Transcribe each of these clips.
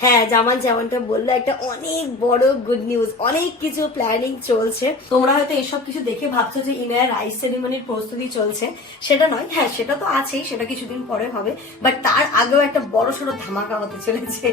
হ্যাঁ, জামান যেমনটা বললো, একটা অনেক বড় গুড নিউজ, অনেক কিছু প্ল্যানিং চলছে। তোমরা হয়তো এসব কিছু দেখে ভাবছো যে ইনার রাইস সেরিমনির প্রস্তুতি চলছে, সেটা নয়। হ্যাঁ, সেটা তো আছেই, সেটা কিছুদিন পরে হবে, বাট তার আগেও একটা বড় সড়ো ধামাকা হতে চলেছে।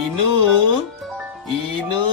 ইনু ইনু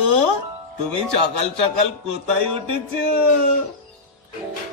তুমি সকাল সকাল কোথায় উঠেছো?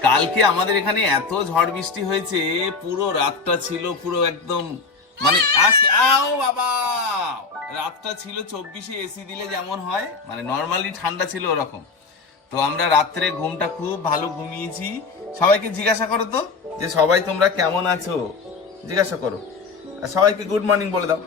কালকে আমাদের এখানে এত ঝড় বৃষ্টি হয়েছে, পুরো রাতটা ছিল পুরো একদম মানে আও বাবা, রাতটা ছিল 24-এ এসি দিলে যেমন হয়, মানে নর্মালি ঠান্ডা ছিল ওরকম। তো আমরা রাত্রে ঘুমটা খুব ভালো ঘুমিয়েছি। সবাইকে জিজ্ঞাসা করো তো যে সবাই তোমরা কেমন আছো, জিজ্ঞাসা করো। আর সবাইকে গুড মর্নিং বলে দাও,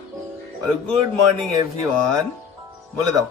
বলো গুড মর্নিং এভরিওয়ান, বলে দাও।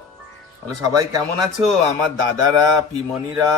বলো সবাই কেমন আছো, আমার দাদারা, পিমনিরা,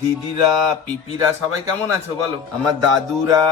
দিদিরা, পিপিরা সবাই কেমন আছো বলো। আমার দাদুরা,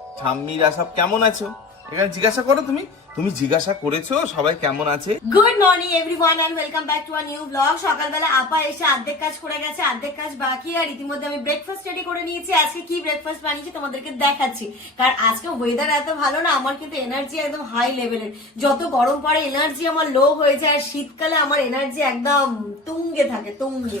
ঠাম্মিরা সব কেমন আছো, এখানে জিজ্ঞাসা করো। তুমি তুমি জিজ্ঞাসা করেছো সবাই কেমন আছে। Good morning everyone and welcome back to a new blog. সকালবেলা আপা এসে অর্ধেক কাজ করে গেছে, অর্ধেক কাজ বাকি, আর ইতিমধ্যে আমি ব্রেকফাস্ট রেডি করে নিয়েছি। আজকে কি ব্রেকফাস্ট বানিয়েছি তোমাদেরকে দেখাচ্ছি, কারণ আজকে ওয়েদার এত ভালো না, আমার কিন্তু এনার্জি একদম হাই লেভেলের। যত গরম পড়ে এনার্জি আমার লো হয়ে যায়, আর শীতকালে আমার এনার্জি একদম তুঙ্গে থাকে, তুঙ্গে।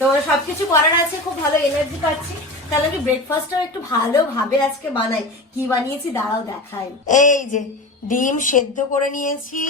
তো সবকিছু করার আছে, খুব ভালো এনার্জি পাচ্ছি। তাহলে আমি ব্রেকফাস্টটাও একটু ভালোভাবে আজকে বানাই। কি বানিয়েছি দাঁড়াও দেখাই। এই যে ডিম সেদ্ধ করে নিয়েছি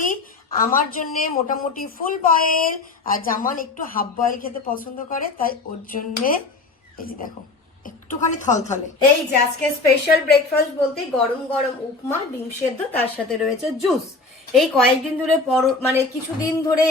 আমার জন্য, মোটামুটি ফুল বয়েল। আর জামান একটু হাফ বয়েল খেতে পছন্দ করে, তাই ওর জন্য এই যে দেখো একটুখানি থলথলে। এই যে আজকে স্পেশাল ব্রেকফাস্ট বলতে গরম গরম উপমা, ডিম সেদ্ধ, তার সাথে রয়েছে জুস। এই কয়েকদিন ধরে মানে কিছুদিন ধরে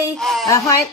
হয়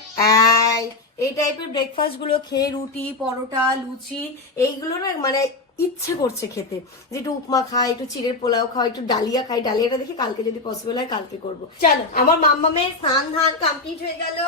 এই টাইপের ব্রেকফাস্ট গুলো খেয়ে রুটি, পরোটা, লুচি এইগুলো না মানে ইচ্ছে করছে খেতে, যে একটু উপমা খাই, একটু চিড়ের পোলাও খাই, একটু ডালিয়া খাই। ডালিয়াটা দেখি কালকে যদি পসিবল হয় কালকে করবো। চলো, আমার মাম্মামের স্নান ধান কমপ্লিট হয়ে গেল।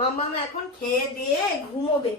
মাম্মাম এখন খেয়ে দিয়ে ঘুমোবে।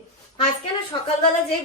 আজকে না সকালবেলা যে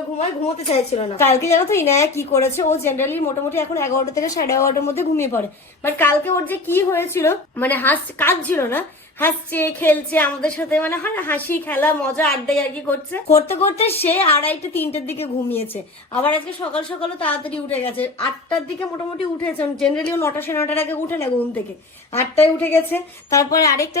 ঘুমোতে চাইছিল না। কালকে জানো তো ইনায়া কি করেছে, ও জেনারেলি মোটামুটি এখন 11টা থেকে 11:30-র মধ্যে ঘুমিয়ে পড়ে। বাট কালকে ওর যে কি হয়েছিল, মানে কাঁদছিল না, হাসছে খেলছে আমাদের সাথে, মানে হয় না হাসি খেলা মজা আড্ডা আর কি করছে, করতে করতে সে 2:30-3টের দিকে ঘুমিয়েছে। আবার আজকে সকাল সকালও তাড়াতাড়ি উঠে গেছে, 8টার দিকে মোটামুটি উঠেছে। জেনারেলি ও 9টা 9:30-র আগে উঠে না ঘুম থেকে, 8টায় উঠে গেছে। তারপরে আরেকটা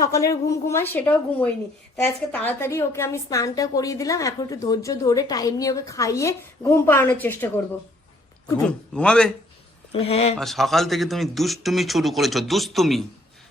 সকালের ঘুমায়, সেটাও ঘুমোয়নি। তাই আজকে তাড়াতাড়ি ওকে আমি স্নানটা করিয়ে দিলাম। এখন একটু ধৈর্য ধরে টাইম নিয়ে ওকে খাইয়ে ঘুম পাড়ানোর চেষ্টা করবো। ঘুমাবে? হ্যাঁ, আর সকাল থেকে তুমি দুষ্টুমি শুরু করেছো, দুষ্টুমি।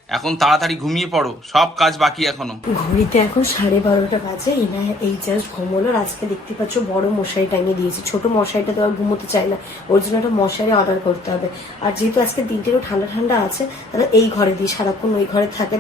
এখন তাড়াতাড়ি ঘুমিয়ে পড়ো, সব কাজ বাকি এখনো। ঘড়িতে এখন 12:30 বাজে। ইনায়া এই জাস্ট ঘুমোলো। আজকে দেখতে পাচ্ছ বড় মশারি টাঙিয়ে দিয়েছি, ছোট মশারিটা তো আর ঘুমোতে চাই না, ওর জন্য একটা মশারি অর্ডার করতে হবে। আর যেহেতু আজকে দিনটিরও ঠান্ডা ঠান্ডা আছে, তাহলে এই ঘরে দিই, সারাক্ষণ ওই ঘরে থাকে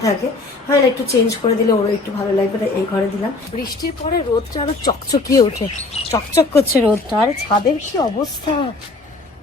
হয় না, একটু চেঞ্জ করে দিলে ওরও একটু ভালো লাগবে, তাই এই ঘরে দিলাম। বৃষ্টির পরে রোদটা আরো চকচকিয়ে ওঠে, চকচক করছে রোদটা। আর ছাদের কি অবস্থা,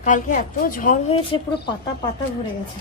কালকে এত ঝড় হয়েছে, পুরো পাতা পাতা ভরে গেছে।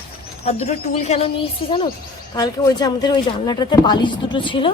আর দুটো টুল কেন নিয়ে এসেছি জানো, কালকে ওই যে আমাদের ওই জানলাটাতে বালিশ দুটো ছিল,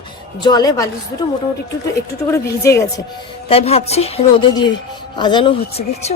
জলে বালিশ দুটো মোটামুটি একটু একটু করে ভিজে গেছে, তাই ভাবছি রোদে দিয়ে আজানো হচ্ছে, দেখছো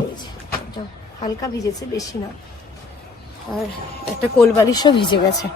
এই যে এটা হালকা ভিজেছে, বেশি না। আর একটা কোল বালিশও ভিজে গেছে।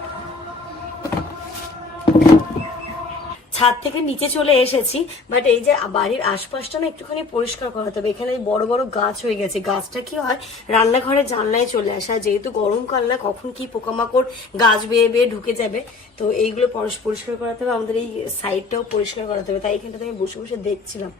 ছাদ থেকে নিচে চলে এসেছি, বাট এই যে বাড়ির আশপাশটা না একটুখানি পরিষ্কার করাতে হবে। এখানে বড় বড় গাছ হয়ে গেছে, গাছটা কি হয় রান্নাঘরের জানলায় চলে আসে, আর যেহেতু গরমকাল না, কখন কি পোকামাকড় গাছ বেয়ে বেয়ে ঢুকে যাবে, তো এইগুলো পরিষ্কার করাতে হবে। আমাদের এই সাইডটাও পরিষ্কার করাতে হবে। তাই এখানটাতে আমি বসে বসে দেখছিলাম,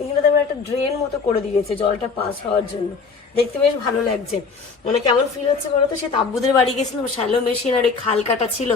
এখানটাতে আবার একটা ড্রেন মতো করে দিয়েছে জলটা পাস হওয়ার জন্য, দেখতে বেশ ভালো লাগছে। মানে কেমন ফিল হচ্ছে বলতো, সে তাব্বুদের বাড়ি গেছিলাম, শ্যালো মেশিন আর ওই খাল কাটা ছিল,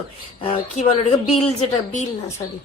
কি বলে ওটাকে, বিল, যেটা বিল না সরি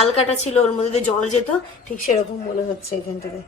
আল কাটা ছিল, ওর মধ্যে দিয়ে জল যেত, ঠিক সেরকম মনে হচ্ছে এখানটাতে।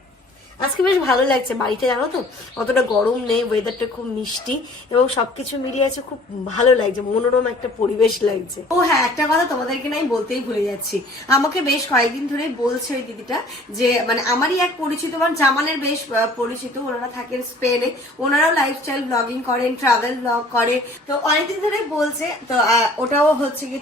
আজকে বেশ ভালো লাগছে বাড়িতে, জানো তো, অতটা গরম নেই, ওয়েদারটা খুব মিষ্টি এবং সবকিছু মিলিয়ে আছে, খুব ভালো লাগছে, মনোরম একটা পরিবেশ লাগছে। ও হ্যাঁ, একটা কথা তোমাদেরকে না আমি বলতেই ভুলে যাচ্ছি, আমাকে বেশ কয়েকদিন ধরেই বলছে ওই দিদিটা, যে মানে আমারই এক পরিচিত, মানে জামানের বেশ পরিচিত, ওনারা থাকেন স্পেনে, ওনারাও লাইফস্টাইল ব্লগিং করেন, ট্রাভেল ব্লগ করে, তো অনেকদিন ধরে বলছে। তো ওটাও হচ্ছে কি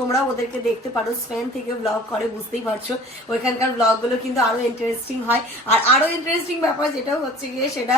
তোমরাও ওদেরকে দেখতে পারো, স্পেন থেকে ব্লগ করে, বুঝতেই পারছো ওইখানকার ব্লগ গুলো কিন্তু আরো ইন্টারেস্টিং হয়। আর আরো ইন্টারেস্টিং ব্যাপার যেটা হচ্ছে গিয়ে সেটা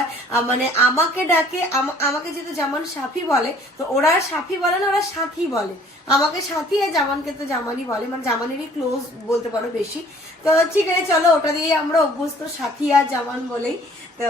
মানে আমাকে ডাকে, আমাকে যেহেতু জামান সাফি বলে, তো ওরা সাফি বলে না, ওরা সাথী বলে, আমাকে সাথী, আর জামানকে তো জামানই বলে, মানে জামানেরই ক্লোজ বলতে পারো বেশি। তো ঠিক আছে, চলো ওটা দিয়ে আমরা অভ্যস্ত, সাথী আর জামান বলেই। তো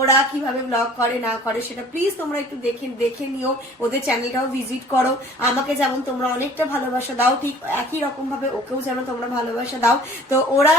ওরা কিভাবে ব্লগ করে না করে সেটা প্লিজ তোমরা একটু দেখে নিও, ওদের চ্যানেলটাও ভিজিট করো। আমাকে যেমন তোমরা অনেকটা ভালোবাসা দাও, ঠিক একই রকম ভাবে ওকেও যেন তোমরা ভালোবাসা দাও। তো ওরা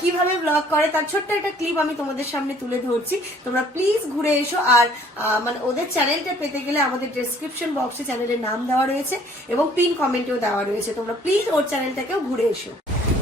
কিভাবে ব্লগ করে তার ছোট্ট একটা ক্লিপ আমি তোমাদের সামনে তুলে ধরছি, তোমরা প্লিজ ঘুরে এসো। আর মানে ওদের চ্যানেলটা পেতে গেলে আমাদের ডেসক্রিপশন বক্সে চ্যানেলের নাম দেওয়া রয়েছে এবং পিন কমেন্টেও দেওয়া রয়েছে, তোমরা প্লিজ ওর চ্যানেলটাকেও ঘুরে এসো।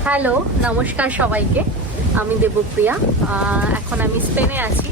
হ্যালো, নমস্কার সবাইকে, আমি দেবপ্রিয়া। এখন আমি স্পেনে আছি।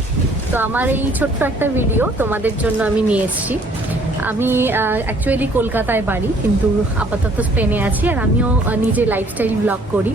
তো আমার এই ছোট্ট একটা ভিডিও তোমাদের জন্য আমি নিয়ে এসেছি। আমি অ্যাকচুয়ালি কলকাতায় বাড়ি, কিন্তু আপাতত স্পেনে আছি। আর আমিও নিজে লাইফস্টাইল ব্লগ করি।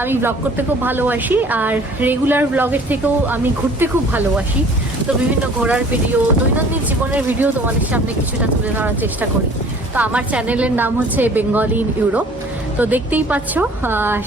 আমি ব্লগ করতে খুব ভালোবাসি, আর রেগুলার ব্লগের থেকেও আমি ঘুরতে খুব ভালোবাসি। তো বিভিন্ন ঘোরার ভিডিও, দৈনন্দিন জীবনের ভিডিও তোমাদের সামনে কিছুটা তুলে ধরার চেষ্টা করি। তো আমার চ্যানেলের নাম হচ্ছে বেঙ্গলি ইন ইউরোপ। তো দেখতেই পাচ্ছ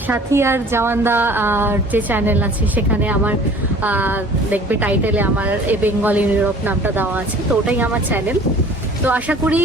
সাথী আর জাওয়ান্দা যে চ্যানেল আছে সেখানে আমার দেখবে টাইটেলে আমার এ বেঙ্গলি ইন ইউরোপ নামটা দেওয়া আছে। তো ওটাই আমার চ্যানেল। তো আশা করি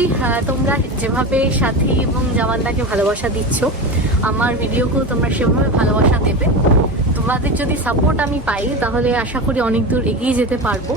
তোমরা যেভাবে সাথী এবং জাওয়ান্দাকে ভালোবাসা দিচ্ছ, আমার ভিডিওকেও তোমরা সেভাবে ভালোবাসা দেবে। তোমাদের যদি সাপোর্ট আমি পাই তাহলে আশা করি অনেক দূর এগিয়ে যেতে পারবো।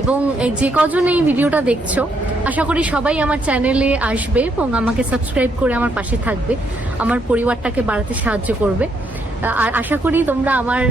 এবং যে কজন এই ভিডিওটা দেখছো, আশা করি সবাই আমার চ্যানেলে আসবে এবং আমাকে সাবস্ক্রাইব করে আমার পাশে থাকবে, আমার পরিবারটাকে বাড়াতে সাহায্য করবে। আর আশা করি তোমরা আমার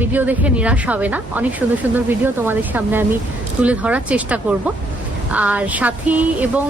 ভিডিও দেখে নিরাশ হবে না। অনেক সুন্দর সুন্দর ভিডিও তোমাদের সামনে আমি তুলে ধরার চেষ্টা করব। আর সাথী এবং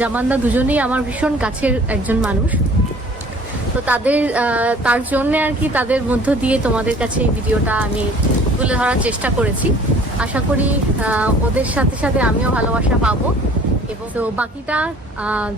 জামান্দা দুজনেই আমার ভীষণ কাছের একজন মানুষ। তো তার জন্য আর কি, তাদের মধ্য দিয়ে তোমাদের কাছে এই ভিডিওটা আমি তুলে ধরার চেষ্টা করেছি। আশা করি ওদের সাথে সাথে আমিও ভালোবাসা পাবো। এবং তো বাকিটা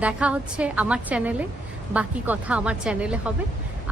দেখা হচ্ছে আমার চ্যানেলে, বাকি কথা আমার চ্যানেলে হবে।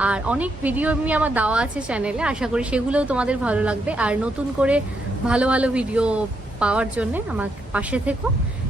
আর অনেক ভিডিও এমনি আমার দেওয়া আছে চ্যানেলে, আশা করি সেগুলোও তোমাদের ভালো লাগবে। আর নতুন করে ভালো ভালো ভিডিও পাওয়ার জন্য আমার পাশে থেকো,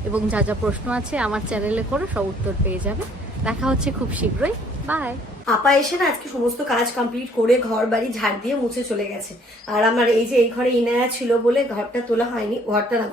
এবং যা যা প্রশ্ন আছে আমার চ্যানেলে করে সব উত্তর পেয়ে যাবে। দেখা হচ্ছে খুব শীঘ্রই। বাই। আপা এসে না আজকে সমস্ত কাজ কমপ্লিট করে ঘর বাড়ি ঝাড় দিয়ে মুছে চলে গেছে। আর আমার এই যে এই ঘরে ইনায়া ছিল বলে ঘরটা তোলা হয়নি,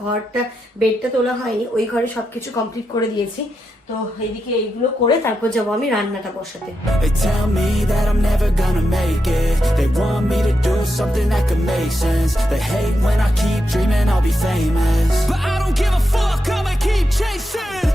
ঘরটা বেডটা তোলা হয়নি, ওই ঘরে সবকিছু কমপ্লিট করে দিয়েছি। তো এইদিকে এইগুলো করে তারপর যাবো আমি রান্নাটা বসাতে। They tell me that I'm never gonna make it. They want me to do something that could make sense. They hate when I keep dreaming I'll be famous, but I don't give a fuck, I'ma keep chasing.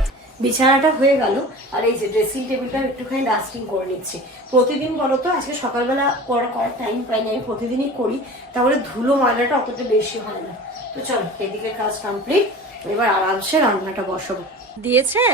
বিছানাটা হয়ে গেল, আর এই যে dressing টেবিলটা একটুখানি dusting করে নিচ্ছি। প্রতিদিন বলো তো, আজকে সকালবেলা করার টাইম পাইনি, আমি প্রতিদিনই করি, তাহলে ধুলো ময়লাটা অতটা বেশি হয় না। তো চল, এদিকে কাজ কমপ্লিট, এবার আরামসে রান্নাটা বসাবো। দিয়েছে?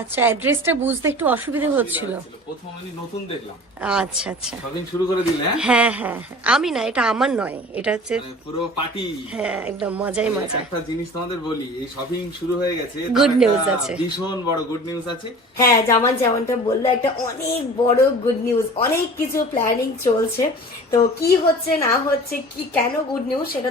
আচ্ছা, অ্যাড্রেসটা বুঝতে একটু অসুবিধা হচ্ছিল। প্রথম আমি নতুন দেখলাম। আচ্ছা আচ্ছা, শপিং শুরু করে দিলে? হ্যাঁ হ্যাঁ, আমি না, এটা আমার নয়, এটা হচ্ছে পুরো পার্টি। হ্যাঁ, একদম মজাই মজা। একটা জিনিস তোমাদের বলি, এই শপিং শুরু হয়ে গেছে, গুড নিউজ আছে, ভীষণ বড় গুড নিউজ আছে। হ্যাঁ, যেমনটা বললো, একটা অনেক বড় গুড নিউজ, অনেক কিছু প্ল্যানিং চলছে। তো কি হচ্ছে না হচ্ছে, কি কেন গুড নিউজ, সেটা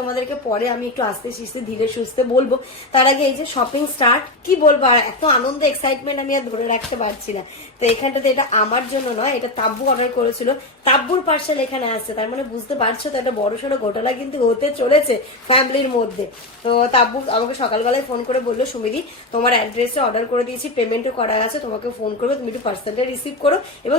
তোমাদেরকে পরে আমি একটু আস্তে আস্তে ধীরে সুস্থে বলবো। তার আগে এই যে শপিং স্টার্ট, কি বলবো, আর এত আনন্দ এক্সাইটমেন্ট আমি আর ধরে রাখতে পারছি না। তো এখানটাতে এটা আমার জন্য নয়, এটা তাব্বু অর্ডার করেছিল, তাব্বুর পার্সেল এখানে আসছে। তার মানে বুঝতে পারছো তো, একটা বড়সড় ঘটনা কিন্তু হতে চলেছে ফ্যামিলির মধ্যে। তো তাব্বু আমাকে সকালবেলায় ফোন করে বললো, সুমিদি তোমার অ্যাড্রেসে অর্ডার করে দিয়েছি, পেমেন্টও করা আছে, তোমাকে ফোন করবে, তুমি একটু পার্সেলটা রিসিভ করো এবং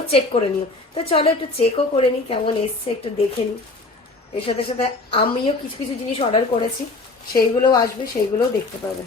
চেক করে নিও। তো চলো একটু চেকও করে নিই কেমন এসছে, একটু দেখে নিই। এর সাথে সাথে আমিও কিছু কিছু জিনিস অর্ডার করেছি, সেইগুলোও আসবে, সেইগুলোও দেখতে পাবে।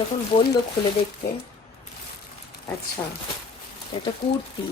যখন বললো খুলে দেখতে, আচ্ছা একটা কুর্তি,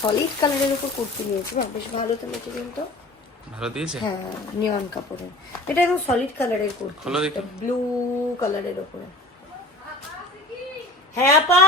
সলিড কালারের উপর কুর্তি নিয়েছি, বা বেশ ভালো তো মেটেরিয়াল, তো ভালো দিয়েছে। হ্যাঁ, নিয়ন কাপড়ের, এটা একদম সলিড কালারের কুর্তি, ব্লু কালারের উপরে। হ্যাঁ আপা,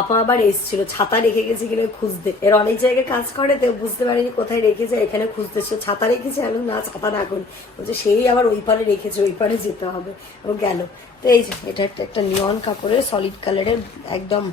আপা আবার এসেছিল, ছাতা রেখে গেছে কিনা খুঁজতে। এর অনেক জায়গায় কাজ করে, তো বুঝতে পারিনি কোথায় রেখেছে, এখানে খুঁজতেছে। ছাতা রেখেছে, আমি না ছাতা না করি, বলছে সেই আবার ওই পারে রেখেছে, ওই পারে যেতে হবে, ও গেল। তো এই যে এটা একটা নিয়ন কাপড়ের সলিড কালারের একদম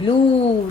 ব্লু,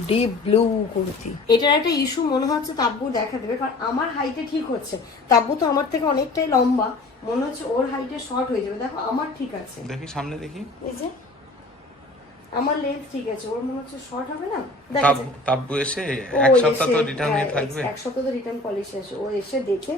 ডিপ ব্লু কুর্তি। এটার একটা ইস্যু মনে হচ্ছে তাব্বু দেখা দেবে, কারণ আমার হাইটে ঠিক হচ্ছে। তাব্বু তো আমার থেকে অনেকটাই লম্বা, মনে হচ্ছে ওর হাইটে শর্ট হয়ে যাবে। দেখো আমার ঠিক আছে, দেখি সামনে দেখি, এই যে আমার লেন্থ ঠিক আছে, ওর মনে হচ্ছে শর্ট হবে না। তাব্বু এসে এক সপ্তাহ তো রিটার্ন নিয়ে থাকবে, এক সপ্তাহ তো রিটার্ন পলিসি আছে। ও এসে দেখে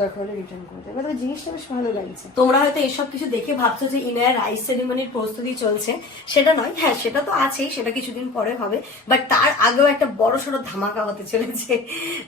দরকার হলে রিটার্ন করে দেবে। তবে জিনিসটা বেশ ভালো লাগছে। তোমরা হয়তো এসব কিছু দেখে ভাবছো যে ইনায়ার রাইস সেরিমনির প্রস্তুতি চলছে, সেটা নয়। হ্যাঁ, সেটা তো আছেই, সেটা কিছুদিন পরে হবে, বাট তার আগেও একটা বড় সড়ো ধামাকা হতে চলেছে।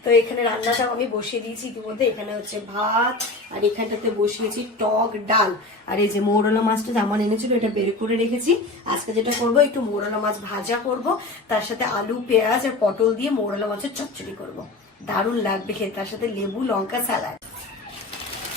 তো এখানে রান্নাটাও আমি বসিয়ে দিয়েছি ইতিমধ্যে। এখানে হচ্ছে ভাত, আর এখানটাতে বসিয়েছি টক ডাল, আর এই যে মৌরলা মাছটা যেমন এনেছিল এটা বের করে রেখেছি। আজকে যেটা করবো, একটু মৌরলা মাছ ভাজা করব, তার সাথে আলু পেঁয়াজ আর পটল দিয়ে মৌরলা মাছের চচ্চড়ি করব, দারুণ লাগবে খেতে, তার সাথে লেবু লঙ্কা স্যালাড।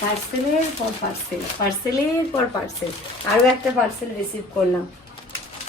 পার্সেলের পর পার্সেল, পার্সেলের পর পার্সেল, আরো একটা পার্সেল রিসিভ করলাম।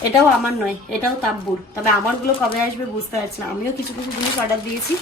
এটাও আমার নয়, এটাও তাব্বুর। তবে আমারগুলো কবে আসবে বুঝতে পারছি না। আমিও কিছু কিছু জিনিস অর্ডার দিয়েছি,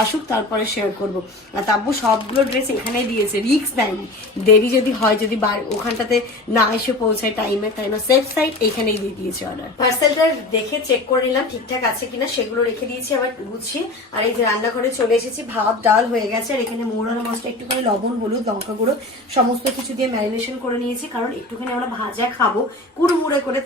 আসুক তারপরে শেয়ার করবো। আর তাব্বু সবগুলো ড্রেস এখানেই দিয়েছে, রিস্ক নেয়নি। দেরি যদি হয়, যদি ওখানটাতে না এসে পৌঁছায় টাইমে, তাই না সেফ সাইড এখানেই দিয়ে দিয়েছে অর্ডার। পার্সেলটা দেখে চেক করে নিলাম ঠিকঠাক আছে কিনা, সেগুলো রেখে দিয়েছি আবার গুছিয়ে। আর এই যে রান্নাঘরে চলে এসেছি, ভাত ডাল হয়ে গেছে, আর এখানে মৌরলা মাছটা একটুখানি লবণ হলুদ লঙ্কা গুঁড়ো সমস্ত কিছু দিয়ে ম্যারিনেশন করে নিয়েছি, কারণ একটুখানি আমরা ভাজা খাবো, কুড়মুড়ে করে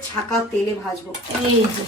ছাকা তেলে ভাজবো। এই যে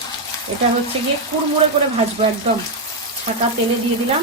এটা হচ্ছে গিয়ে কুড়মুড়ে করে ভাজবো, একদম ছাকা তেলে দিয়ে দিলাম,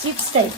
চিপস টাইপ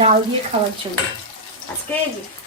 ডাল দিয়ে খাওয়ার জন্য। আজকে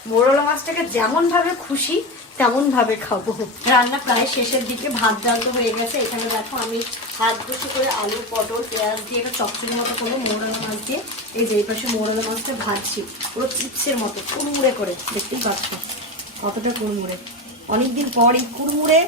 মৌরলা মাছটাকে যেমন ভাবে খুশি তেমন ভাবে খাবো। রান্না প্রায় শেষের দিকে, ভাত ডাল তো হয়ে গেছে। এখানে দেখো আমি হাত ঘষে করে আলু পটল পেঁয়াজ দিয়ে একটা চচ্চড়ি মতো করবো মৌরলা মাছ দিয়ে। এই যে এই পাশে মৌরলা মাছটা ভাজছি পুরো চিপসের মতো কুড়মুড়ে করে, দেখতেই পাচ্ছ কতটা কুড়মুড়ে। অনেকদিন পর এই কুড়মুড়ে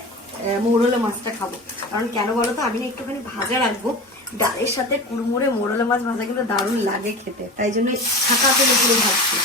মৌরলা মাছটা খাবো, কারণ কেন বলো তো, আমি একটুখানি ভাজা রাখবো, ডালের সাথে কুড়মুড়ে মৌরলা মাছ ভাজা কিন্তু দারুণ লাগে খেতে, তাই জন্য ছাকা তেলে পুরো ভাজছি।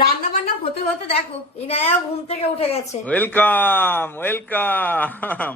রান্না বান্না হতে হতে দেখো ইনায়া ঘুম থেকে উঠে গেছে। Welcome welcome.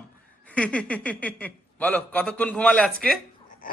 বলো কতক্ষণ ঘুমালে আজকে?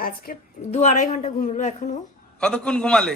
আজকে 2-2.5 ঘন্টা ঘুমলো এখনো। কতক্ষণ ঘুমালে?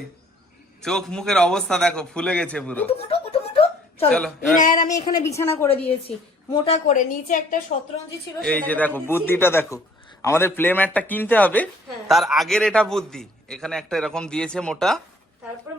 চোখ মুখের অবস্থা দেখো, ফুলে গেছে পুরো। চলো ইনায়ার আমি এখানে বিছানা করে দিয়েছি মোটা করে, নিচে একটা শতরঞ্জি ছিল। এই যে দেখো বুদ্ধিটা দেখো, আমাদের প্লে ম্যাটটা কিনতে হবে, তার আগের এটা বুদ্ধি। এখানে একটা এরকম দিয়েছে মোটা,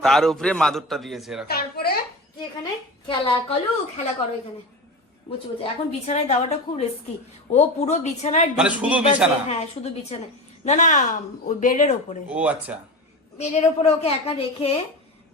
তার উপরে মাদুরটা দিয়েছে এরকম। তারপরে যে এখানে খেলা করো এখানে, বুঝছো বুঝছো। এখন বিছানায় দেওয়াটা খুব রিস্কি, ও পুরো বিছানার মানে শুধু বিছানা? হ্যাঁ শুধু বিছানায়, না না ওই বেডের ওপরে। ও আচ্ছা, বেডের ওপরে ওকে একা রেখে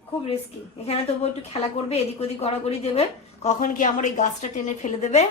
খুব রিস্কি। এখানে তবু একটু খেলা করবে, এদিক ওদিক গড়াগড়ি দেবে, কখন কি আমার এই গাছটা টেনে ফেলে দেবে।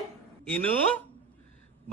ইনু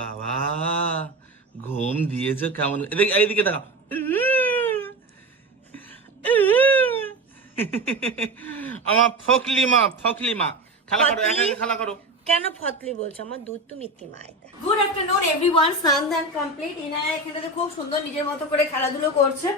বাবা ঘুম দিয়েছো কেমন? এইদিকে দেখো, আমার ফকলিমা খেলা করো, একা খেলা করো। কেন ফতলি বলছো? আমার দুধ তো মিথ্যি মায়দা। গুড আফটারনুন এভরিওয়ান, স্নান ধান কমপ্লিট। ইনায়া এখানটাতে খুব সুন্দর নিজের মতো করে খেলাধুলো করছে,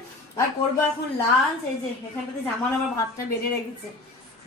আর করবো এখন লাঞ্চ। এই যে এখানটাতে জামান আমার ভাতটা বেড়ে রেখেছে,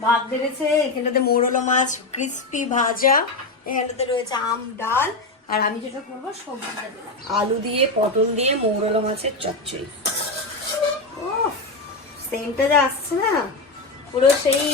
ভাত বেড়েছে। এখানটাতে মৌরলা মাছ ক্রিস্পি ভাজা, এখানটাতে রয়েছে আম ডাল, আর আমি যেটা করবো সবজিটা দিলাম আলু দিয়ে পটল দিয়ে মৌরলা মাছের চচ্চড়ি। ও সেন্টটা যা আসছে না, পুরো সেই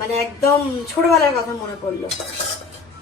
মানে একদম ছোটবেলার কথা মনে পড়লো।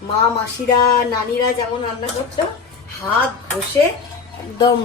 মা মাসিরা নানিরা যেমন রান্না করতো, হাত ঘষে একদম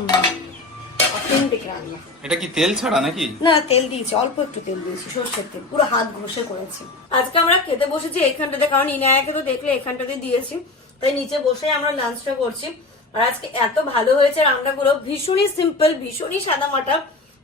অথেন্টিক রান্না। এটা কি তেল ছাড়া নাকি? না তেল দিয়েছি, অল্প একটু তেল দিয়েছি, সর্ষের তেল, পুরো হাত ঘষে করেছি। আজকে আমরা খেতে বসেছি এখানটাতে, কারণ ইনায়াকে তো দেখলে এখানটাতে দিয়েছি, তাই নিচে বসে আমরা লাঞ্চটা করছি। আর আজকে এত ভালো হয়েছে রান্নাগুলো, ভীষণই সিম্পল, ভীষণই সাদামাটা,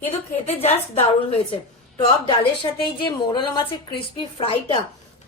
কিন্তু খেতে জাস্ট দারুণ হয়েছে। টক ডালের সাথে এই যে মৌরলা মাছের ক্রিস্পি ফ্রাইটা,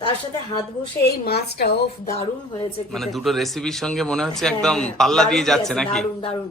তার সাথে হাত ঘষে এই মাছটা, ও দারুণ হয়েছে। মানে দুটো রেসিপির সঙ্গে মনে হচ্ছে একদম পাল্লা দিয়ে যাচ্ছে নাকি? দারুণ দারুণ,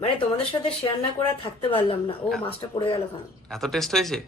মানে তোমাদের সাথে শেয়ার না করে থাকতে পারলাম না। ও মাছটা পড়ে গেল খান, এত টেস্ট হয়েছে,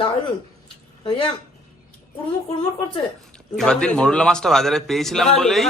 দারুণ। ওই যে কুড়মুড় কুড়মুড় করছে। এবার দিন মৌরলা মাছটা বাজারে পেয়েছিলাম বলেই,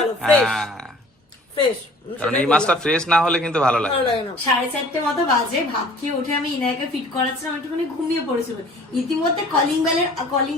ফ্রেশ, কারণ এই মাছটা ফ্রেশ না হলে কিন্তু ভালো লাগে না। 4:30 মতো বাজে, ভাত খেয়ে উঠে আমি ইনায়াকে ফিট করাচ্ছিলাম, একটুখানি ঘুমিয়ে পড়েছিল। ইতিমধ্যে কলিং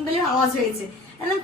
বেলের আওয়াজ হয়েছে,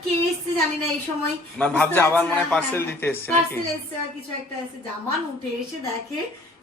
কে এসছে জানি না এই সময়, ভাবছি আবার মনে হয় পার্সেল দিতে এসছে নাকি, পার্সেল এসছে আর কিছু একটা এসছে। জামান উঠে এসে দেখে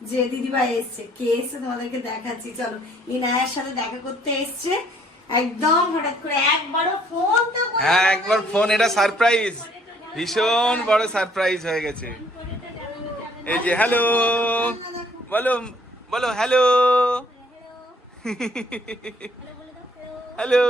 যে দিদিভাই এসছে। কে এসছে তোমাদেরকে দেখাচ্ছি, চলো। ইনায়ার সাথে দেখা করতে এসছে একদম হঠাৎ করে, একবারও ফোন তো করে, হ্যাঁ একবার ফোন, এটা সারপ্রাইজ, ভীষণ বড় সারপ্রাইজ হয়ে গেছে। এই যে হ্যালো বলো, বলো হ্যালো, হ্যালো,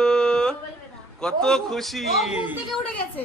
কত খুশি। ঘুম থেকে উঠে গেছে,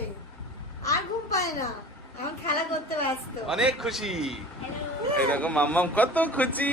আর ঘুম পায় না, এখন খেলা করতে ব্যস্ত, অনেক খুশি। এই দেখো মাম্মাম কত খুশি।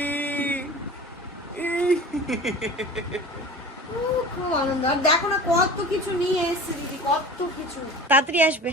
খুব আনন্দ। আর দেখো না কত কিছু নিয়ে এসেছে দিদি, কত কিছু। তাড়াতাড়ি আসবে।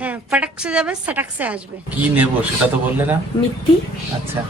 হ্যাঁ, ফটাকসে যাবে, সাটাকসে আসবে। কি নেবো সেটা তো বললে না। মিত্তি আচ্ছা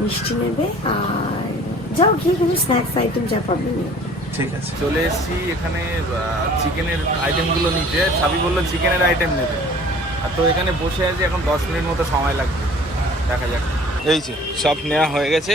মিষ্টি নেবে আর যাও গিয়ে কিছু স্ন্যাক্স আইটেম যা পাবে নিয়ে। ঠিক আছে, চলে এসেছি এখানে চিকেনের আইটেমগুলো নিতে। সাবি বললো চিকেনের আইটেম নেবে, আর তো এখানে বসে আছি, এখন 10 মিনিট মতো সময় লাগবে, দেখা যাক। এই যে সব নেওয়া হয়ে গেছে,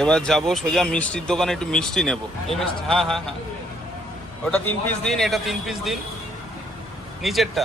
এবার যাব সোজা মিষ্টির দোকানে, একটু মিষ্টি নেব। এই মিষ্টি, হ্যাঁ হ্যাঁ হ্যাঁ, ওটা 3 পিস দিন, এটা 3 পিস দিন, নিচেরটা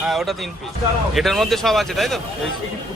হ্যাঁ ওটা 3 পিস। এটার মধ্যে সব আছে তাই তো? এই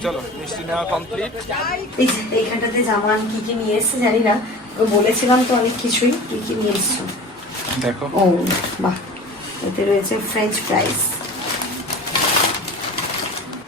চলো, মিষ্টি নেওয়া কমপ্লিট। এইখানটাতে জামান কি কি নিয়ে এসছে জানি না, ও বলেছিলাম তো অনেক কিছুই। কি কি নিয়ে এসছো দেখো। ও বাহ, এতে রয়েছে ফ্রেঞ্চ ফ্রাইস।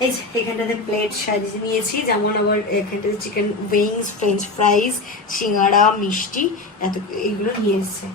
এই যে এখানটাতে প্লেট সাজিয়ে নিয়েছি, যেমন আবার এখানটাতে চিকেন উইংস, ফ্রেঞ্চ ফ্রাইস, সিঙ্গাড়া, মিষ্টি, এত এইগুলো নিয়ে এসছে।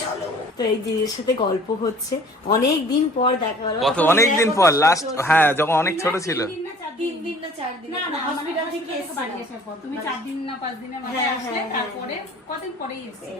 চলো, তো এই দিদির সাথে গল্প হচ্ছে, অনেক দিন পর দেখা হলো। কত অনেক দিন পর, লাস্ট হ্যাঁ যখন অনেক ছোট ছিল। 3 দিন না 4 দিন হসপিটাল থেকে তুমি 4 দিন না 5 দিনের মাথায় আসলে, তারপরে কতদিন পরেই এসেছে,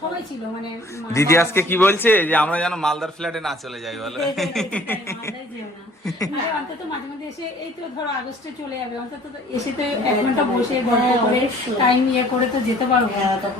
সবাই ছিল মানে। দিদি আজকে কি বলছে যে আমরা যেন মালদার ফ্ল্যাটে না চলে যাই, বলো। অন্তত মাঝে মাঝে এসে, এই তো ধরো আগস্টে চলে যাবে, অন্তত এসে তো 1 ঘন্টা বসে গল্প করে টাইম ইয়ে করে তো যেতে পারবো,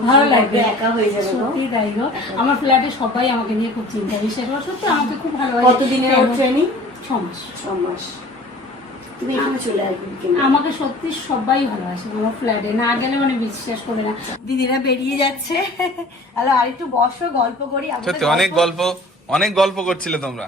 ভালো লাগবে। একা হয়ে যাবে। সত্যি তাই গো, আমার ফ্ল্যাটে সবাই আমাকে নিয়ে খুব চিন্তা, বিশেষ করে সত্যি আমাকে খুব ভালো। কতদিনের ট্রেনিং? 6 মাস। 6 মাস। তুমি এখানে চলে আসবে। আমাকে সত্যি সবাই ভালোবাসে আমার ফ্ল্যাটে, না গেলে মানে বিশ্বাস করে না। দিদিরা বেরিয়ে যাচ্ছে, হ্যালো আর একটু বসো, গল্প করি। সত্যি অনেক গল্প করছিলে তোমরা।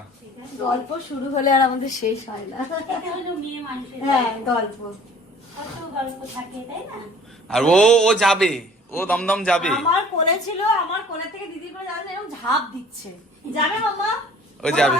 গল্প শুরু হলে আর আমাদের শেষ হয় না। মেয়ে মানুষের হ্যাঁ, গল্প কত গল্প থাকে তাই না। আর ও যাবে, ও দমদম যাবে। আমার কোলে ছিল, আমার কোলে থেকে দিদির কোলে যাবে, এরকম ঝাঁপ দিচ্ছে। যাবে মামা? ও যাবে।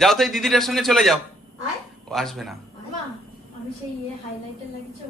যাও তো, এই দিদিটার সঙ্গে চলে যাও। আয় ও আসবে না। মা, আমি সেই হাইলাইটার লাগিয়েছি,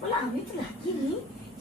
বলে আমি তো লাগিনি,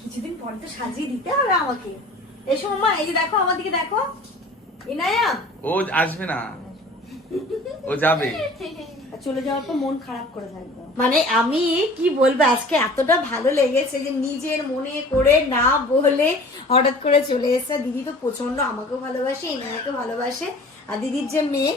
কিছুদিন পরে তো সাজিয়ে দিতে হবে আমাকে। এসো মামা, এই যে দেখো, আমার দিকে দেখো। ইনায়া ও আসবে না, ও যাবে। চলে যাওয়ার পর মন খারাপ করে থাকবো। মানে আমি কি বলবো, আজকে এতটা ভালো লেগেছে যে নিজের মনে করে না বলে হঠাৎ করে চলে এসেছে। দিদি তো প্রচন্ড আমাকেও ভালোবাসে, ইনায়াকে ভালোবাসে। আর দিদির যে মেয়ে,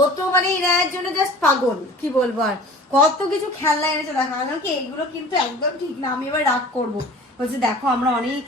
ও তো মানে ইনায়ের জন্য জাস্ট পাগল, কি বলবো। আর কত কিছু খেলনা এনেছে দেখা, কি এগুলো কিন্তু একদম ঠিক না, আমি এবার রাগ করবো। বলছে দেখো আমরা অনেক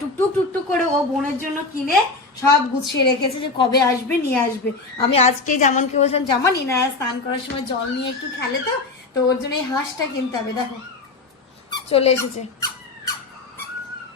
টুকটুক করে ও বোনের জন্য কিনে সব গুছিয়ে রেখেছে, যে কবে আসবে নিয়ে আসবে। আমি আজকে জামানকে বলছিলাম, জামান ইনায়া স্নান করার সময় জল নিয়ে একটু খেলে, তো ওর জন্য এই হাঁসটা কিনতে হবে। দেখো চলে এসেছে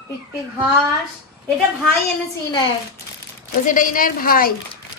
পিক হাঁস। এটা ভাই এনেছে ইনায়ের, বলছে এটা ইনায়ের ভাই।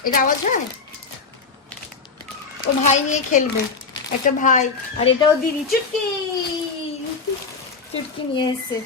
এটা আওয়াজ হয়, ও ভাই নিয়ে খেলবে, একটা ভাই। আর এটাও দিদি চুটকি নিয়ে এসছে।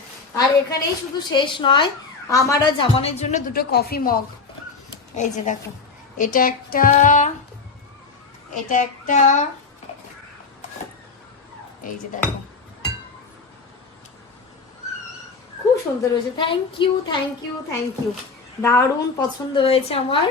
আর এখানেই শুধু শেষ নয়, আমার আর জামানের জন্য 2টো কফি মগ। এই যে দেখো, এটা একটা, এই যে দেখো, খুব সুন্দর হয়েছে। থ্যাংক ইউ, দারুণ পছন্দ হয়েছে আমার,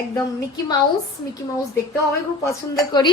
একদম মিকি মাউস দেখতেও আমি খুব পছন্দ করি।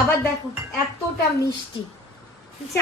আবার দেখো এতটা মিষ্টি,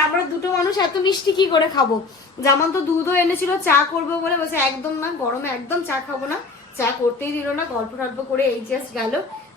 আমরা 2টো মানুষ এত মিষ্টি কি করে খাবো। যেমন তো দুধও এনেছিল চা করবো বলে, বলছে একদম না, গরমে একদম চা খাবো না। চা করতেই দিল না, গল্প টল্প করে এই জাস্ট গেল,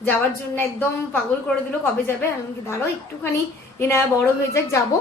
যাওয়ার জন্য একদম পাগল করে দিল, কবে যাবে। আমি দাঁড়াও একটুখানি ইনায়া বড় হয়ে যাক যাবো।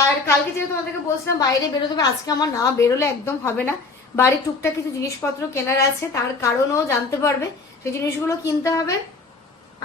আর কালকে যেহেতু তোমাদেরকে বলছিলাম বাইরে বেরোতে হবে, আজকে আমার না বেরোলে একদম হবে না। বাড়ির টুকটাক কিছু জিনিসপত্র কেনার আছে, তার কারণও জানতে পারবে, সেই জিনিসগুলো কিনতে হবে।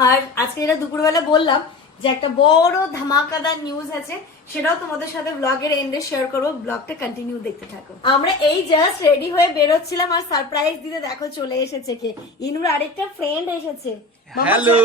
আর আজকে যেটা দুপুরবেলা বললাম যে একটা বড় ধামাকাদার নিউজ আছে, সেটাও তোমাদের সাথে ব্লগের এন্ডে শেয়ার করবো, ব্লগটা কন্টিনিউ দেখতে থাকো। আমরা এই জাস্ট রেডি হয়ে বেরোচ্ছিলাম, আর সারপ্রাইজ দিতে দেখো চলে এসেছে কে, ইনুর আরেকটা ফ্রেন্ড এসেছে। Hello,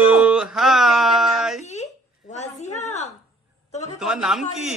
high. ওয়াজিয়া, তোমার নাম কি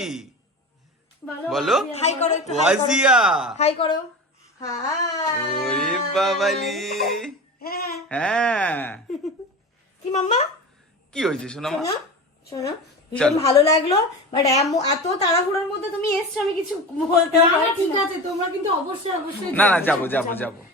বলো? হাই করো, ওয়াজিয়া। হাই করো। হাই। ওরে বাবালি। হ্যাঁ হ্যাঁ, কি মাম্মা, কি হয়েছে শোনা মা? শোনো ভীষণ ভালো লাগলো। বাট এত তাড়াহুড়োর মধ্যে তুমি এসছো, আমি কিছু বলতে পারছি ঠিক না। আছে, তোমরা কিন্তু অবশ্যই অবশ্যই না না, যাবো।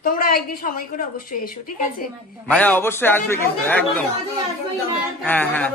তোমরা একদিন সময় করে অবশ্যই এসো, ঠিক আছে? ভাইয়া অবশ্যই আসবে কিন্তু, একদম। হ্যাঁ হ্যাঁ,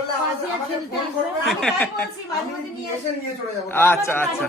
আমি তাই বলছি, মাঝে মাঝে নিয়ে এসো। আচ্ছা আচ্ছা,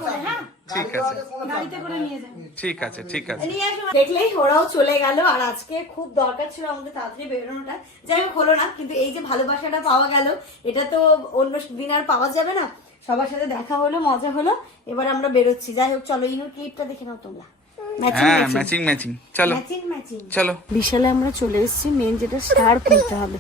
ঠিক আছে গাড়িতে করে নিয়ে যাবো। ঠিক আছে ঠিক আছে। নিয়ে আসো। দেখলেই ওরাও চলে গেল, আর আজকে খুব দরকার ছিল আমাদের তাড়াতাড়ি বেরোনোটা, যাই হোক হলো না। কিন্তু এই যে ভালোবাসাটা পাওয়া গেল, এটা তো অন্য দিন আর পাওয়া যাবে না। সবার সাথে দেখা হলো, মজা হলো, এবার আমরা বেরোচ্ছি। যাই হোক চলো, ইনুর ক্লিপটা দেখে নাও তোমরা। হ্যাঁ, ম্যাচিং, চলো চলো। বিশালে আমরা চলে এসেছি, মেন যেটা সার কিনতে হবে।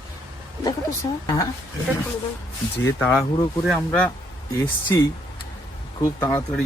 দেখো তো সার, যে তাড়াহুড়ো করে আমরা এসছি, খুব তাড়াতাড়ি।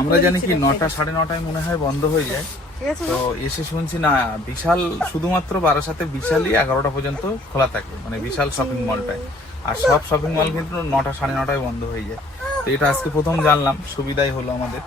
আমরা জানি কি 9টা 9:30 মনে হয় বন্ধ হয়ে যায়, ঠিক আছে? তো এসে শুনছি না বিশাল শুধুমাত্র বারাসাতে বিশালই 11টা পর্যন্ত খোলা থাকে, মানে বিশাল শপিং মলটায়। আর সব শপিং মল কিন্তু 9টা 9:30 বন্ধ হয়ে যায়। তো এটা আজকে প্রথম জানলাম, সুবিধাই হলো আমাদের,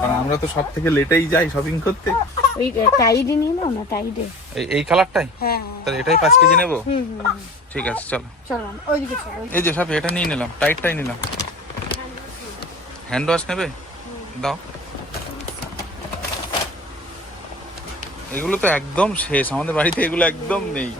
কারণ আমরা তো সব থেকে লেটেই যাই শপিং করতে। ওই টাইডে নিয়ে নাও না, টাইডে। এই কালারটাই, হ্যাঁ তাহলে এটাই 5 কেজি নেবো। ঠিক আছে চলো। চলো ওইদিকে চলো। এই যে সব এটা নিয়ে নিলাম, টাইটটাই নিলাম। হ্যান্ড ওয়াশ নেবে? দাও। এগুলো তো একদম শেষ, আমাদের বাড়িতে এগুলো একদম নেই,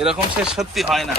এরকম শেষ সত্যি হয় না।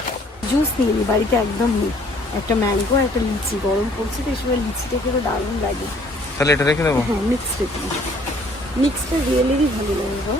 জুস নিয়ে নি, বাড়িতে একদম নেই। একটা ম্যাঙ্গো, একটা লিচি, গরম পড়ছে তো এই সময় লিচিটা খেতে দারুণ লাগে। তাহলে এটা রেখে দেবো। হ্যাঁ, মিক্সটা রিয়েলি ভালো লাগে গো।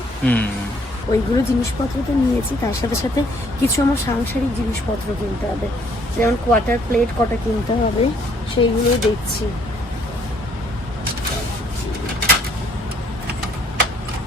ওইগুলো জিনিসপত্র তো নিয়েছি, তার সাথে সাথে কিছু আমার সাংসারিক জিনিসপত্র কিনতে হবে, যেমন কোয়ার্টার প্লেট কটা কিনতে হবে, সেইগুলো দেখছি।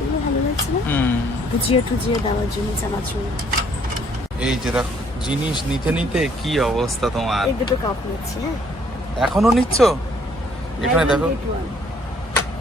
এগুলো ভালো লাগছে না? ভুজিয়া দেওয়ার জন্য, চানাচুর। এই যে দেখো, জিনিস নিতে নিতে কি অবস্থা তোমার। এই দুটো কাপ নিচ্ছি। হ্যাঁ, এখনো নিচ্ছ? এখানে দেখো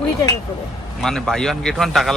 20 টাকা করে। মানে বাই ওয়ান গেট ওয়ান, টাকা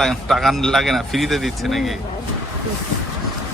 লাগে না, ফ্রিতে দিচ্ছে নাকি?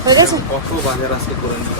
হয়ে গেছে? কত বাজার আজকে করে নিল,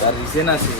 তার রিজেন আছে।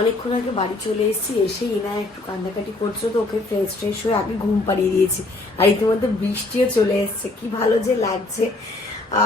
অনেকক্ষণ আগে বাড়ি চলে এসেছি, এসে ইনা একটু কান্দাকাটি করছো, তো ওকে ফ্রেশ হয়ে আগে ঘুম পাড়িয়ে দিয়েছি। আর ইতিমধ্যে বৃষ্টিও চলে এসেছে, কি ভালো যে লাগছে।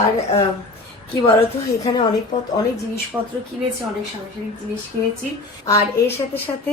আর কি বলতো, এখানে অনেক জিনিসপত্র কিনেছি, অনেক সাংসারিক জিনিস কিনেছি। আর এর সাথে সাথে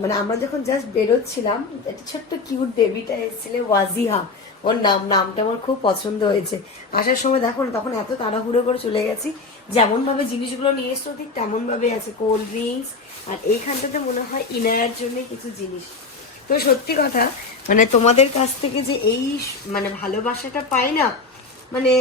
মানে আমরা যখন জাস্ট বেরোচ্ছিলাম, একটা ছোট্ট কিউট বেবিটা এসেছিল, ওয়াজিহা ওর নামটা আমার খুব পছন্দ হয়েছে। আসার সময় দেখো না, তখন এত তাড়াহুড়ো করে চলে গেছি, যেমন ভাবে জিনিসগুলো নিয়ে এসছো ঠিক তেমন ভাবে আছে, কোল্ড ড্রিঙ্কস। আর এইখানটাতে মনে হয় ইনায়ার জন্য কিছু জিনিস। তো সত্যি কথা, মানে তোমাদের কাছ থেকে যে এই মানে ভালোবাসাটা পাই না, মানে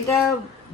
এটা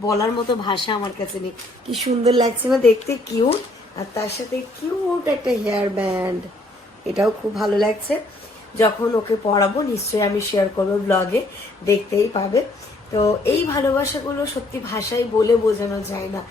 বলার মতো ভাষা আমার কাছে নেই। কি সুন্দর লাগছে না দেখতে, কিউট। আর তার সাথে কিউট একটা হেয়ার ব্যান্ড, এটাও খুব ভালো লাগছে। যখন ওকে পড়াবো নিশ্চয়ই আমি শেয়ার করবো ব্লগে, দেখতেই পাবে। তো এই ভালোবাসাগুলো সত্যি ভাষায় বলে বোঝানো যায় না।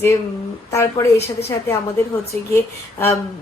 যে তারপরে এর সাথে সাথে আমাদের হচ্ছে গিয়ে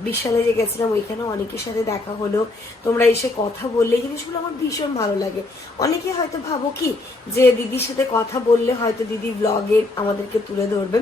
বিশালে যে গেছিলাম, ওইখানে অনেকের সাথে দেখা হলো, তোমরা এসে কথা বললে, এই জিনিসগুলো আমার ভীষণ ভালো লাগে। অনেকে হয়তো ভাবো কি যে দিদির সাথে কথা বললে হয়তো দিদি ব্লগে আমাদেরকে তুলে ধরবে,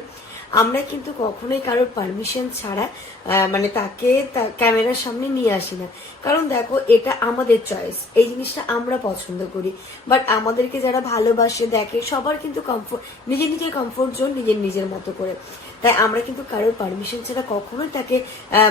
আমরা কিন্তু কখনোই কারোর পারমিশন ছাড়া মানে তাকে ক্যামেরার সামনে নিয়ে আসি না। কারণ দেখো, এটা আমাদের চয়েস, এই জিনিসটা আমরা পছন্দ করি। বাট আমাদেরকে যারা ভালোবাসে দেখে, সবার কিন্তু নিজের কমফোর্ট জোন নিজের মতো করে। তাই আমরা কিন্তু কারোর পারমিশন ছাড়া কখনোই তাকে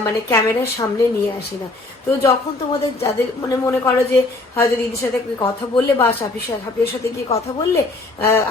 মানে ক্যামেরার সামনে নিয়ে আসি না। তো যখন তোমাদের যাদের মানে মনে করো যে হয়তো দিদির সাথে কথা বললে বা সাফিয়ার সাথে গিয়ে কথা বললে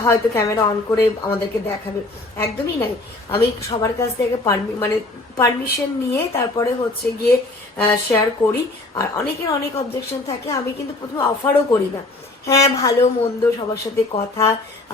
হয়তো ক্যামেরা অন করে আমাদেরকে দেখাবে, একদমই নাই। আমি সবার কাছ থেকে মানে পারমিশন নিয়ে তারপরে হচ্ছে গিয়ে শেয়ার করি। আর অনেকের অনেক অবজেকশন থাকে, আমি কিন্তু প্রথমে অফারও করি না। হ্যাঁ, ভালো মন্দ সবার সাথে কথা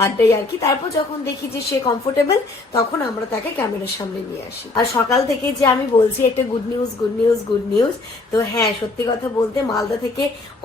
আড্ডাই আর কি। তারপর যখন দেখি যে সে কমফোর্টেবল, তখন আমরা তাকে ক্যামেরার সামনে নিয়ে আসি। আর সকাল থেকে যে আমি বলছি একটা গুড নিউজ, তো হ্যাঁ, সত্যি কথা বলতে মালদা থেকে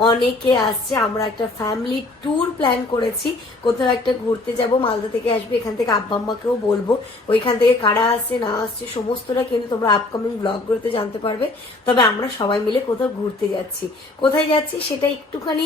অনেকে আসছে। আমরা একটা ফ্যামিলি ট্যুর প্ল্যান করেছি, কোথাও একটা ঘুরতে যাব। মালদা থেকে আসবে, এখান থেকে আব্বা আম্মাকেও বলবো, ওইখান থেকে কারা আসছে না আসছে সমস্তটা কিন্তু তোমরা আপকামিং ব্লগগুলোতে জানতে পারবে। তবে আমরা সবাই মিলে কোথাও ঘুরতে যাচ্ছি, কোথায় যাচ্ছি সেটা একটুখানি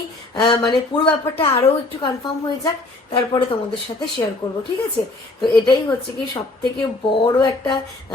মানে পুরো ব্যাপারটা আরো একটু কনফার্ম হয়ে যাক, তারপরে তোমাদের সাথে শেয়ার করব, ঠিক আছে? তো এটাই হচ্ছে কি সব থেকে বড় একটা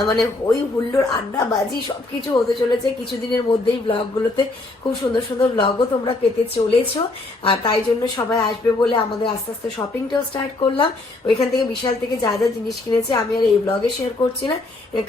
মানে হই হুল্লোড় আড্ডাবাজি সবকিছু হতে চলেছে কিছুদিনের মধ্যেই। ব্লগগুলোতে খুব সুন্দর সুন্দর ব্লগও তোমরা পেতে চলেছো, আর তাই জন্য সবাই আসবে বলে আমাদের আস্তে আস্তে শপিংটাও স্টার্ট করলাম। ওইখান থেকে বিশাল থেকে যা যা জিনিস কিনেছে আমি আর এই ব্লগে শেয়ার করছি না,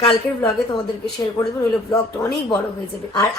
কালকের ব্লগে তোমাদেরকে শেয়ার করে দেবো, নইলে ব্লগটা অনেক বড় হয়ে যাবে। আর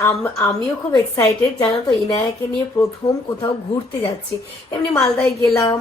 আমিও খুব এক্সাইটেড, জানো তো, ইনায়াকে নিয়ে প্রথম কোথাও ঘুরতে যাচ্ছি। এমনি মালদায় গেলাম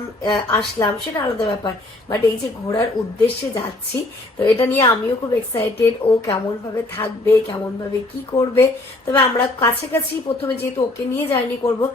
আসলাম, সেটা আলাদা ব্যাপার, বাট এই যে ঘোরার উদ্দেশ্যে যাচ্ছি, তো এটা নিয়ে আমিও খুব এক্সাইটেড। ও কেমন ভাবে থাকবে, কেমন ভাবে কি করবে। তবে আমরা কাছাকাছি প্রথমে, যেহেতু ওকে নিয়ে জার্নি করবো,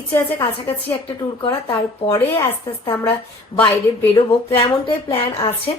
ইচ্ছে আছে কাছাকাছি একটা ট্যুর করা, তারপরে আস্তে আস্তে আমরা বাইরে বেরোবো। তো এমনটাই প্ল্যান আছে।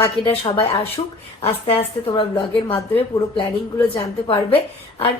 বাকিটা সবাই আসুক, আস্তে আস্তে তোমরা ব্লগের মাধ্যমে পুরো প্ল্যানিং গুলো জানতে পারবে, আর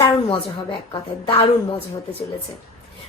দারুণ মজা হবে, এক কথায় দারুণ মজা হতে চলেছে।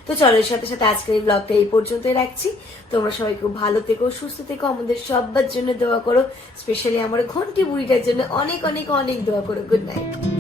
তো চলো, এর সাথে সাথে আজকের এই ব্লগটা এই পর্যন্তই রাখছি। তোমরা সবাই খুব ভালো থেকো, সুস্থ থেকো, আমাদের সবার জন্য দোয়া করো, স্পেশালি আমার ঘন্টি বুড়িটার জন্য অনেক অনেক অনেক দোয়া করো। Good night.